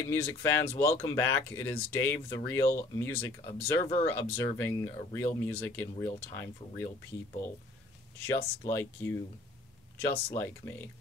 right, music fans, welcome back. It is Dave, the Real Music Observer, observing real music in real time for real people, just like you, just like me.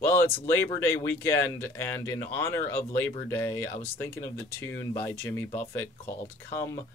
Well, it's Labor Day weekend, and in honor of Labor Day, I was thinking of the tune by Jimmy Buffett called Come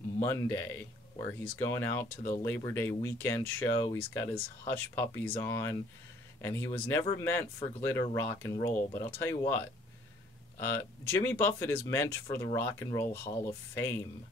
Monday, where he's going out to the Labor Day weekend show. He's got his hush puppies on, and he was never meant for glitter rock and roll, but I'll tell you what. Jimmy Buffett is meant for the Rock and Roll Hall of Fame.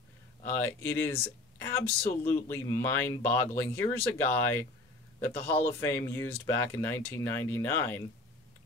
It is absolutely mind-boggling. Here's a guy that the Hall of Fame used back in 1999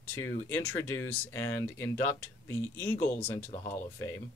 to introduce and induct the Eagles into the Hall of Fame.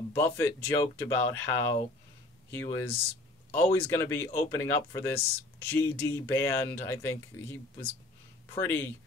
Buffett joked about how he was always going to be opening up for this GD band. I think he was pretty...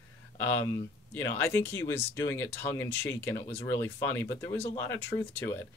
I think he was doing it tongue-in-cheek, and it was really funny, but there was a lot of truth to it.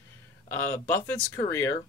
Buffett's career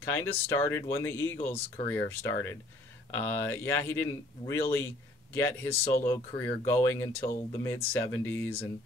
kind of started when the Eagles' career started. He didn't really get his solo career going until the mid-'70s, and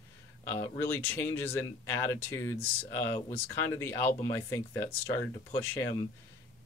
really Changes in Attitudes was kind of the album, I think, that started to push him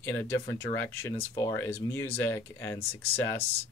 in a different direction as far as music and success.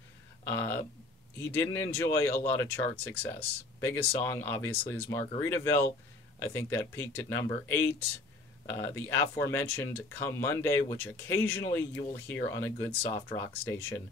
He didn't enjoy a lot of chart success. Biggest song, obviously, is Margaritaville. I think that peaked at number 8. The aforementioned Come Monday, which occasionally you will hear on a good soft rock station,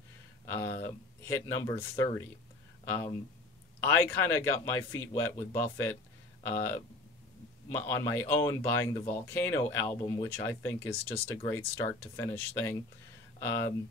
hit number 30. I kind of got my feet wet with Buffett on my own, buying the Volcano album, which I think is just a great start-to-finish thing. And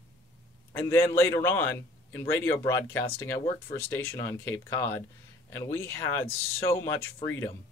then later on, in radio broadcasting, I worked for a station on Cape Cod, and we had so much freedom.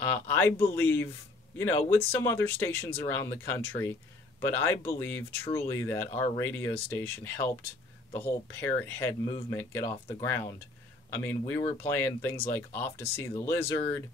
I believe, with some other stations around the country, but I believe truly that our radio station helped the whole Parrot Head movement get off the ground. I mean, we were playing things like Off to See the Lizard,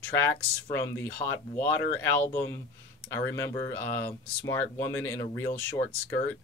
tracks from the Hot Water album. I remember Smart Woman in a Real Short Skirt.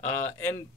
And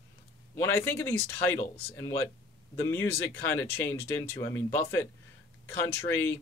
when I think of these titles and what the music kind of changed into, I mean, Buffett, country,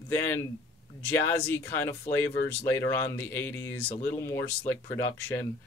then jazzy kind of flavors later on in the 80s, a little more slick production,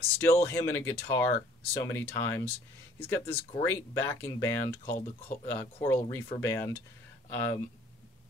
still him and a guitar so many times. He's got this great backing band called the Coral Reefer Band.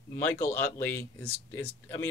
Michael Utley is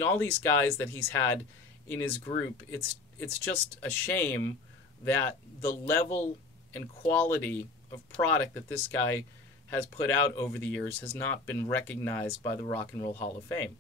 all these guys that he's had in his group, it's just a shame that the level and quality of product that this guy has put out over the years has not been recognized by the Rock and Roll Hall of Fame.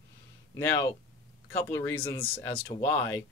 Now, a couple of reasons as to why.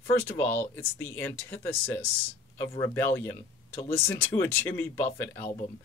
First of all, it's the antithesis of rebellion to listen to a Jimmy Buffett album.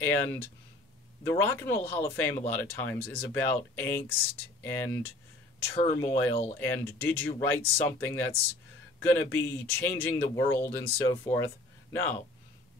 And the Rock and Roll Hall of Fame a lot of times is about angst and turmoil and did you write something that's going to be changing the world and so forth. No.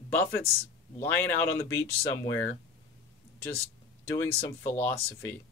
Buffett's lying out on the beach somewhere just doing some philosophy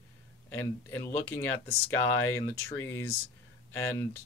and looking at the sky and the trees and,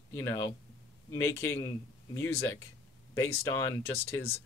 making music based on just his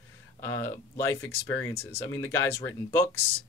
life experiences. I mean, the guy's written books.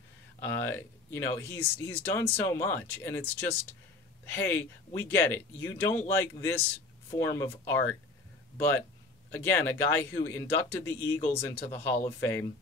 He's done so much, and it's just, hey, we get it. You don't like this form of art, but again, a guy who inducted the Eagles into the Hall of Fame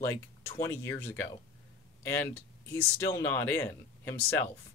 like 20 years ago, and he's still not in himself.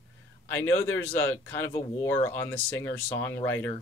I know there's a kind of a war on the singer-songwriter.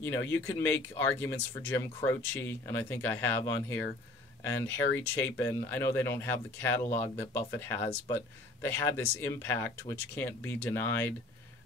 You could make arguments for Jim Croce, and I think I have on here, and Harry Chapin. I know they don't have the catalog that Buffett has, but they had this impact which can't be denied.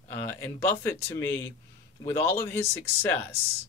And Buffett, to me, with all of his success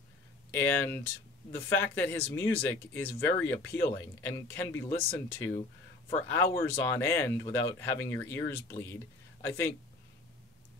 and the fact that his music is very appealing and can be listened to for hours on end without having your ears bleed, I think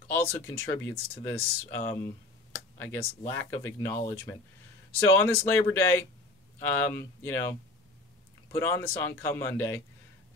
also contributes to this, lack of acknowledgement. So on this Labor Day, put on the song Come Monday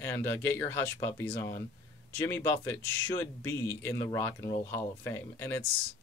and get your hush puppies on. Jimmy Buffett should be in the Rock and Roll Hall of Fame. And it's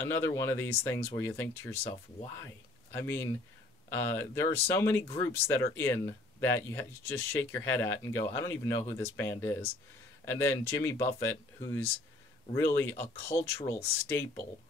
another one of these things where you think to yourself, why? I mean, there are so many groups that are in that you just shake your head at and go, I don't even know who this band is. And then Jimmy Buffett, who's really a cultural staple,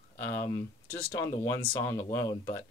just on the one song alone. But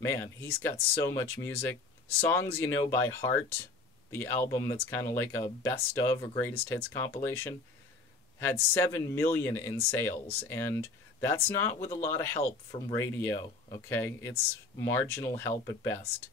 man, he's got so much music. Songs You Know by Heart, the album that's kind of like a best of or greatest hits compilation, had 7 million in sales. And that's not with a lot of help from radio, okay? It's marginal help at best.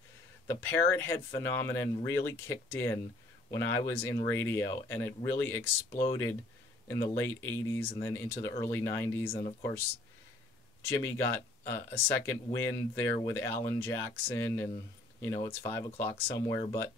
The Parrot Head phenomenon really kicked in when I was in radio, and it really exploded in the late 80s and then into the early 90s. And of course, Jimmy got a second wind there with Alan Jackson, and It's 5 O'Clock Somewhere. But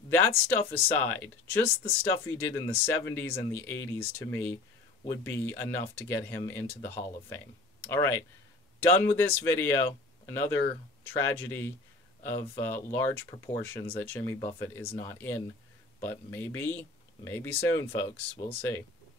that stuff aside, just the stuff he did in the 70s and the 80s, to me, would be enough to get him into the Hall of Fame. All right, done with this video. Another tragedy of large proportions that Jimmy Buffett is not in. But maybe soon, folks. We'll see.